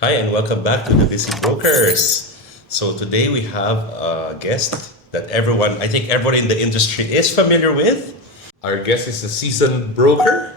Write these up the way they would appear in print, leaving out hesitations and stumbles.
Hi, and welcome back to the Busy Brokers. So today we have a guest that I think everyone in the industry is familiar with. Our guest is a seasoned broker,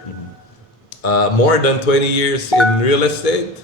more than 20 years in real estate.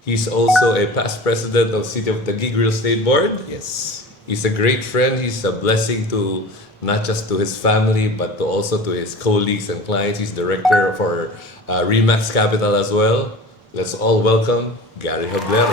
He's also a past president of City of Taguig Real Estate Board. Yes. He's a great friend. He's a blessing to not just to his family, but to also to his colleagues and clients. He's director for Remax Capital as well. Let's all welcome Gary Hablero.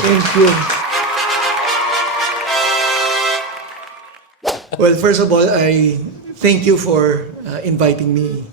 Thank you. Well, first of all, I thank you for inviting me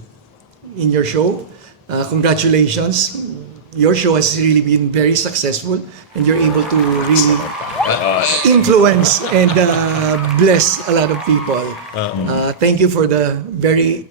in your show. Congratulations. Your show has really been very successful and you're able to really influence and bless a lot of people. Thank you for the very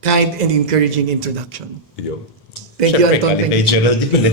kind and encouraging introduction. Yo. Thank you, Siyempre, Anton. galing Thank kay you. Geraldine.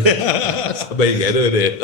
Sabay ganun eh.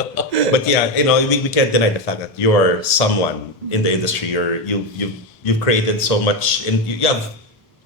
But yeah, we can't deny the fact that you're someone in the industry. You've created so much, and you have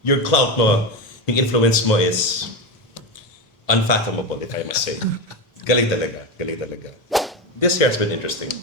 your clout mo, yung influence mo is unfathomable, if I must say. Galing talaga, galing talaga. This year has been interesting.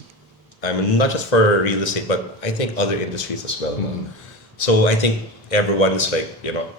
I mean, not just for real estate, but I think other industries as well. No? So I think everyone's like,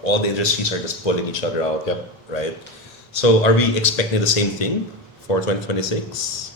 all the industries are just pulling each other out, Yep. right? So are we expecting the same thing for 2026?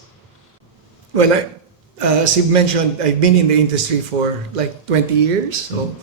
Well, as you mentioned, I've been in the industry for like 20 years, so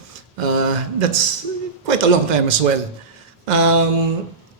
that's quite a long time as well.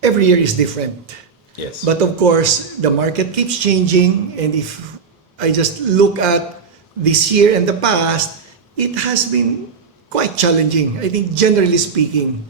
Every year is different. Yes. But of course, the market keeps changing, and if I just look at this year and the past, it has been quite challenging, I think, generally speaking.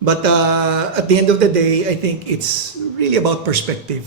But at the end of the day, I think it's really about perspective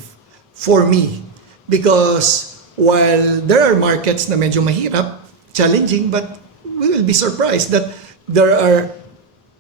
for me. Because while there are markets na medyo mahirap, challenging, but we will be surprised that there are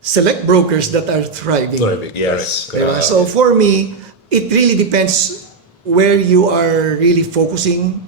select brokers that are thriving. Yes. Diba? So for me, it really depends where you are really focusing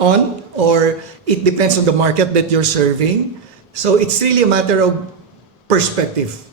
on, or it depends on the market that you're serving. So it's really a matter of perspective.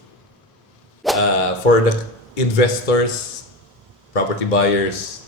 For the investors, property buyers,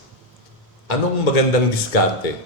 anong magandang diskarte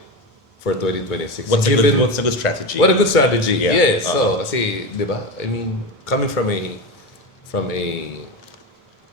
for 2026? What's a good strategy? What a good strategy. Yeah. Yes. So, kasi, di ba? I mean, coming from a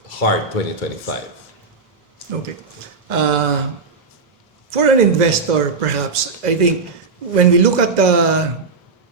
hard 2025. Okay. For an investor, perhaps, I think when we look at the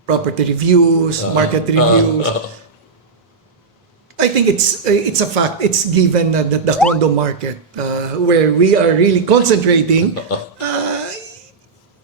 property reviews, market reviews, I think it's a fact. It's given that the condo market, where we are really concentrating,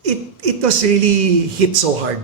it was really hit so hard.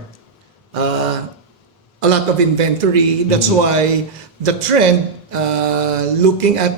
A lot of inventory. That's why the trend, looking at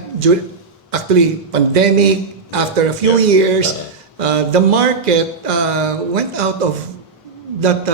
actually pandemic, after a few years, the market went out of that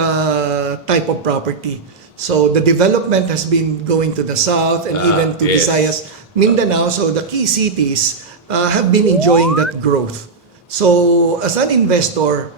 type of property. So the development has been going to the south and even to Yes. Visayas, Mindanao. So the key cities have been enjoying that growth. So as an investor,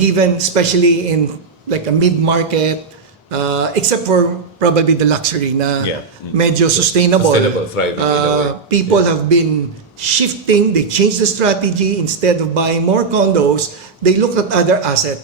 given especially in like a mid-market, except for probably the luxury na medyo sustainable, Thriving in a way. people have been shifting. They changed the strategy. Instead of buying more condos, they looked at other asset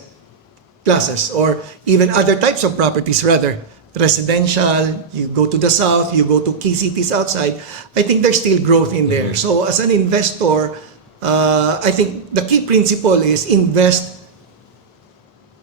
classes or even other types of properties, rather residential. You go to the south, you go to key cities outside. I think there's still growth in there. So as an investor, I think the key principle is invest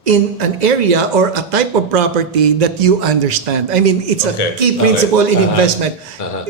in an area or a type of property that you understand. I mean, it's a Okay. key principle in investment,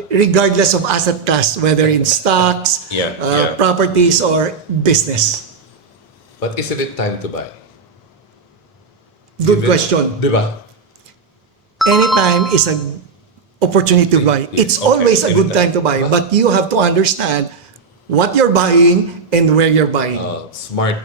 regardless of asset class, whether in stocks, properties, or business. But isn't it time to buy? Good question. Di ba? Anytime is an opportunity to buy. It's always a good time to buy, but you have to understand what you're buying and where you're buying. Smart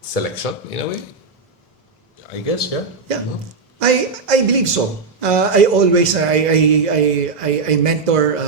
selection in a way. I guess, yeah. Yeah, I believe so. I always I mentor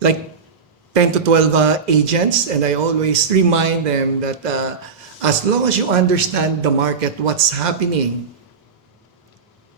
like 10 to 12 agents, and I always remind them that as long as you understand the market, what's happening,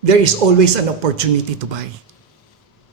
there is always an opportunity to buy.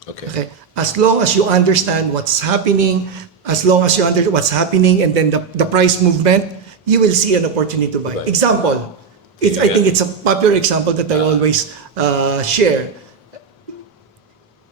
Okay. Okay? As long as you understand what's happening, as long as you understand what's happening and then the price movement, you will see an opportunity to buy. Right. Example, I think it's a popular example that I always share.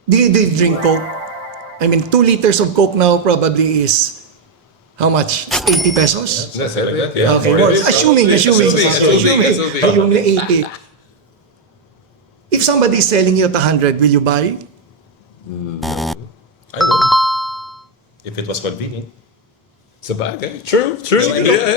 Do you drink Coke? I mean, 2 liters of Coke now probably is how much? 80 pesos? That's it. Yeah. Okay, More more. than this. Assuming 80. Okay. If somebody is selling you at 100, will you buy? I would. If it was convenient. It's a bag, eh? True.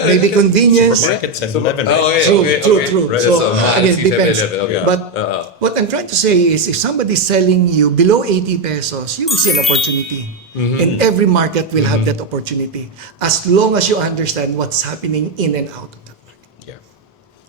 Maybe convenience. Supermarket, 7-Eleven, right? Oh, okay, True. Right, So, that's a again, fancy depends. 7-Eleven, okay. But Uh-uh. what I'm trying to say is, if somebody is selling you below 80 pesos, you will see an opportunity. And every market will have that opportunity, as long as you understand what's happening in and out of that market. Yeah.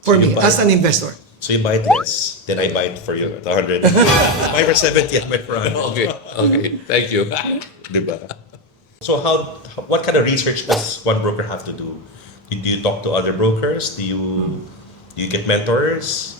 For So you me, buy- as an investor. So you buy it less, then I buy it for you at 100. 5 or 70 at my front. Okay. Thank you. Diba? So what kind of research does one broker have to do? Do you talk to other brokers? Do you get mentors?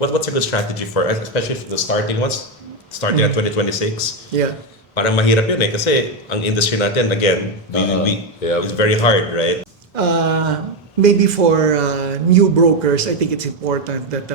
What's a good strategy for, especially for the starting ones, starting at 2026? Yeah. Parang mahirap yun eh, kasi ang industry natin, again, Yeah. it's very hard, right? Maybe for new brokers, I think it's important that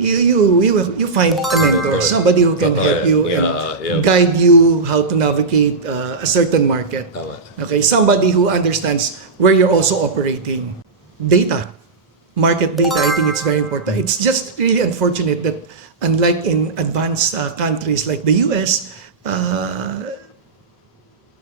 you find a mentor, somebody who can help you and guide you how to navigate a certain market. Tama. Okay, somebody who understands where you're also operating. Data, market data, I think it's very important. It's just really unfortunate that unlike in advanced countries like the US, the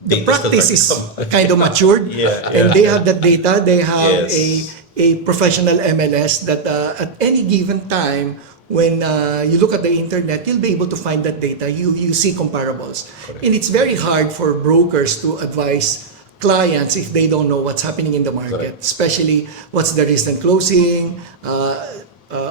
Data still practice is doesn't come. kind of matured, and they have that data. They have Yes. a professional MLS that at any given time, when you look at the internet, you'll be able to find that data. You see comparables, and it's very hard for brokers to advise clients if they don't know what's happening in the market, especially what's the recent closing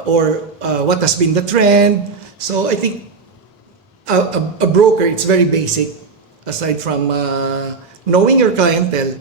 or what has been the trend. So I think a broker, it's very basic, aside from knowing your clientele,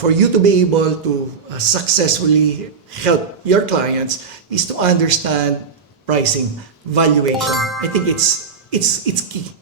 for you to be able to successfully help your clients is to understand pricing, valuation. I think it's key.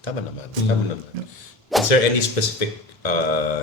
Tama naman. Is there any specific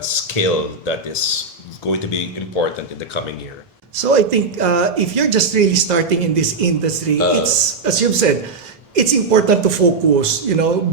skill that is going to be important in the coming year? So I think if you're just really starting in this industry, it's, as you've said, it's important to focus,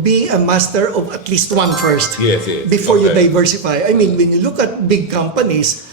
be a master of at least one first Yes. before you Okay. diversify. I mean, when you look at big companies,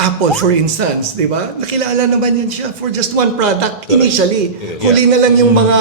Apple for instance, di ba? Nakilala naman yun siya for just one product initially. Yeah. Huli na lang yung mga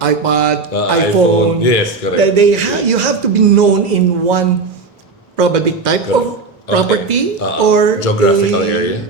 iPad, iPhone. iPhone. Yes, correct. You have to be known in one probably type of property or Geographical area.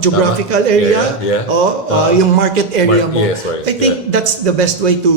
Geographical Tama. area Yeah. o yung market area mo. Yes, right. I think that's the best way to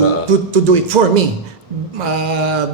do it for me,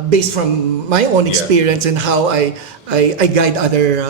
based from my own experience and how I guide other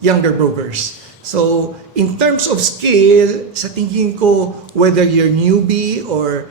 younger brokers. So in terms of skill, sa tingin ko, whether you're newbie or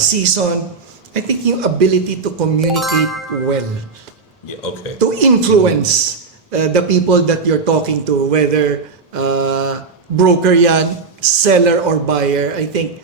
seasoned, I think yung ability to communicate well, Yeah, okay. to influence the people that you're talking to, whether broker yan, seller or buyer. I think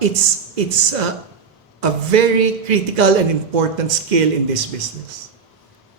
it's a very critical and important skill in this business.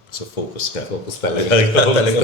So focus ka. Focus talaga.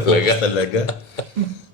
Focus talaga.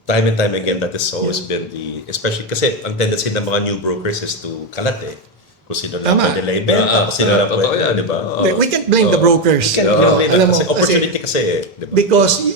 Time and time again, that has always been especially kasi ang tendency ng mga new brokers is to kalat eh. Kung sino lang Tama. pwede nila ibenta, kung sino lang Totoo pwede, yan. di ba? We can't blame the brokers. Alam Alam mo, kasi opportunity kasi eh, di ba? because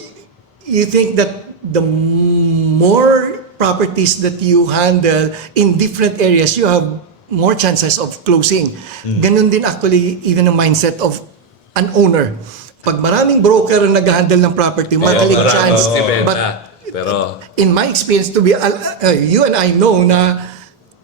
you think that the more properties that you handle in different areas, you have more chances of closing. Ganun din actually even the mindset of an owner. Pag maraming broker ang nag-handle ng property, madaling chance. But Pero in my experience, to be you and I know na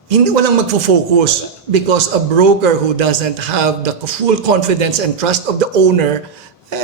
hindi walang magfo-focus because a broker who doesn't have the full confidence and trust of the owner,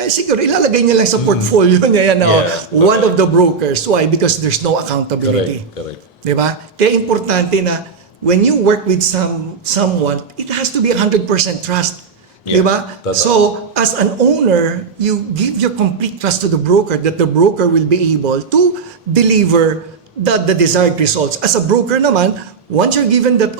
siguro ilalagay niya lang sa portfolio niya yan, one of the brokers. Why? Because there's no accountability. correct. Diba? Kaya importante na when you work with someone, it has to be 100% trust. Yeah. Diba? Totoo. So, as an owner, you give your complete trust to the broker that the broker will be able to deliver the desired results. As a broker naman, once you're given that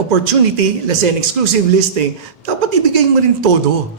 opportunity, let's say an exclusive listing, dapat ibigay mo rin todo.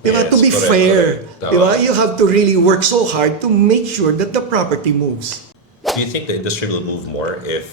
Diba? To Yes, be correct, fair. correct. Diba? You have to really work so hard to make sure that the property moves. Do you think the industry will move more if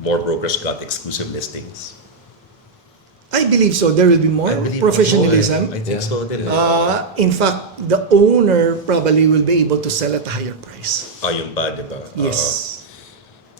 more brokers got exclusive listings? I believe so. There will be more I believe professionalism. I think Yeah. so din. In fact, the owner probably will be able to sell at a higher price. Yun ba, di ba? Yes.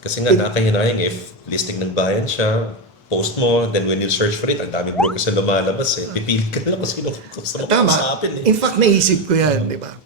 Kasi nga, nakahinayang if listing ng bayan siya, post mo, then when you search for it, ang daming brokers na lumalabas eh. Pipili ka na lang kung sino gusto mo Tama. kausapin eh. In fact, naisip ko yan, di ba?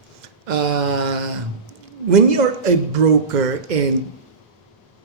When you're a broker and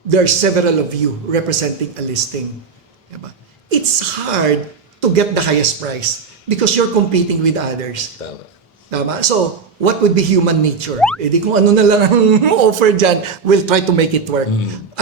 there are several of you representing a listing, di ba? It's hard to get the highest price because you're competing with others. Tama. Tama? So, what would be human nature? Eh di kung ano na lang ang offer dyan, we'll try to make it work.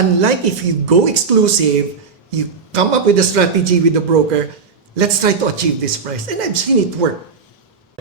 Unlike if you go exclusive, you come up with a strategy with the broker, let's try to achieve this price. And I've seen it work.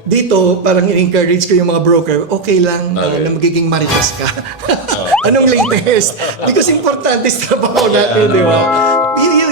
Dito, parang in-encourage ko yung mga broker, okay lang na, Okay. na magiging marites ka. Anong latest? Because importante sa trabaho natin, di ba?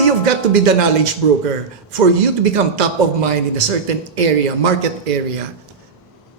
You've got to be the knowledge broker. For you to become top of mind in a certain area, market area,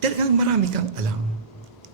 talagang marami kang alam.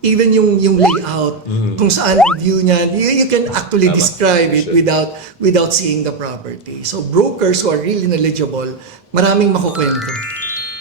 Even yung layout, kung saan ang view niyan, you can actually Tama. describe it Sure. without seeing the property. So brokers who are really knowledgeable, maraming makukwento.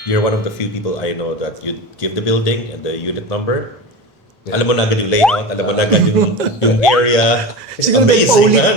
You're one of the few people I know that you give the building and the unit number. Alam mo na agad yung layout, alam mo na agad yung area. Siguro dahil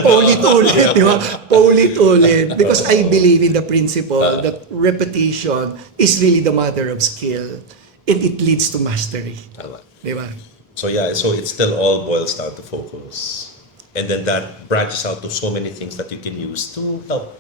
paulit-ulit, di ba? Paulit-ulit. Because I believe in the principle that repetition is really the mother of skill. And it leads to mastery. Tama. Di ba? So yeah, so it still all boils down to focus. And then that branches out to so many things that you can use to help,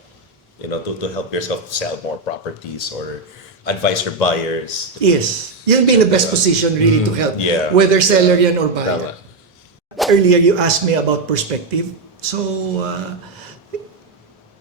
to help yourself sell more properties or advise your buyers. Yes. You'll be in the best position really to help. Yeah. Whether seller yan or buyer. Tama. Earlier you asked me about perspective. So,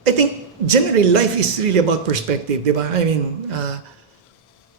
I think generally life is really about perspective, di ba? I mean,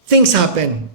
things happen.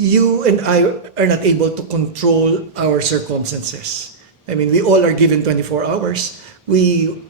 You and I are not able to control our circumstances. I mean, we all are given 24 hours. We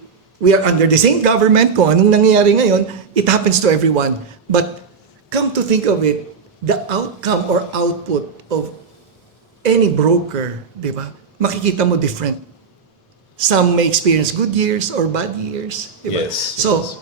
are under the same government. Kung anong nangyayari ngayon, it happens to everyone. But come to think of it, the outcome or output of any broker, di ba? Makikita mo different. Some may experience good years or bad years. Di ba? Yes, So, yes.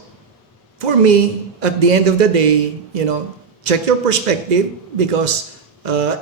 for me, at the end of the day, check your perspective because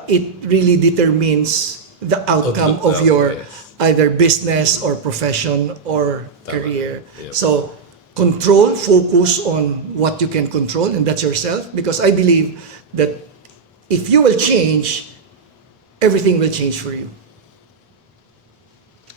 it really determines the outcome Outlook, of your yes. either business or profession or Tama. career. Yep. So, control, focus on what you can control, and that's yourself. Because I believe that if you will change, everything will change for you.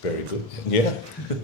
Very good. Yeah.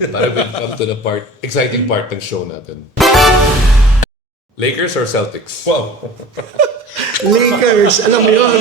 Now we'll come to the exciting part ng show natin. Lakers or Celtics? Wow. Lakers, alam mo yun.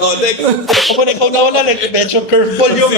Oh, next. Ako na ikaw nawala. Medyo curveball yung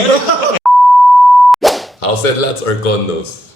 House and lots or condos?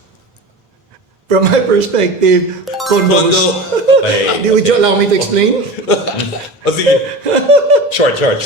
From my perspective, condos. Okay. Would you allow me to explain? Oh, sige. Short. Short.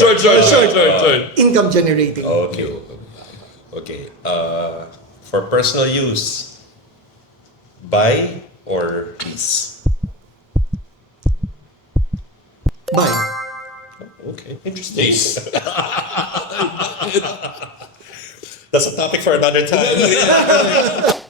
Income generating. Okay. Okay. For personal use, buy or lease? Buy. Okay. Interesting. That's a topic for another time.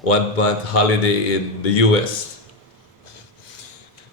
1 month holiday in the US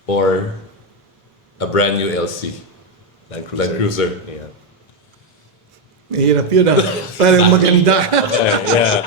or a brand new LC? Land Land Cruiser. Yeah. Mahirap yun ah. Parang maganda. Yeah.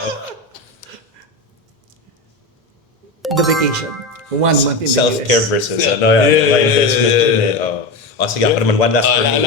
The vacation. 1 month in the Self-care US. versus my investment yun eh. Sige, ako naman. One last for me.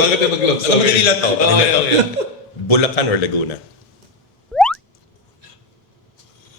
Bakit na mag-gloves? Madali lang to. Okay. Bulacan or Laguna?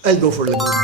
I'll go for Laguna.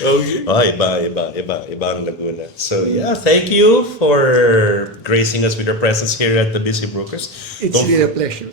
Okay. Iba ang Laguna. So yeah, thank you for gracing us with your presence here at the Busy Brokers. It's really a pleasure.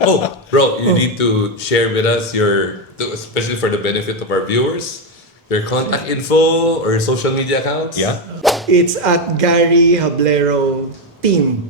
Oh, bro, you need to share with us especially for the benefit of our viewers, your contact info or social media accounts. Yeah. It's at Gary Hablero Team.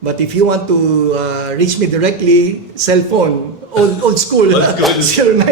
But if you want to reach me directly, cell phone, old school. Old school.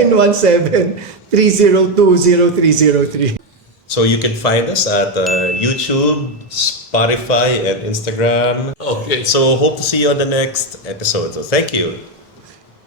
0917-302-0303. So you can find us at YouTube, Spotify, and Instagram. Okay. So hope to see you on the next episode. So thank you.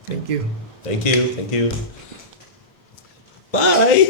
Thank you. Thank you. Thank you. Bye.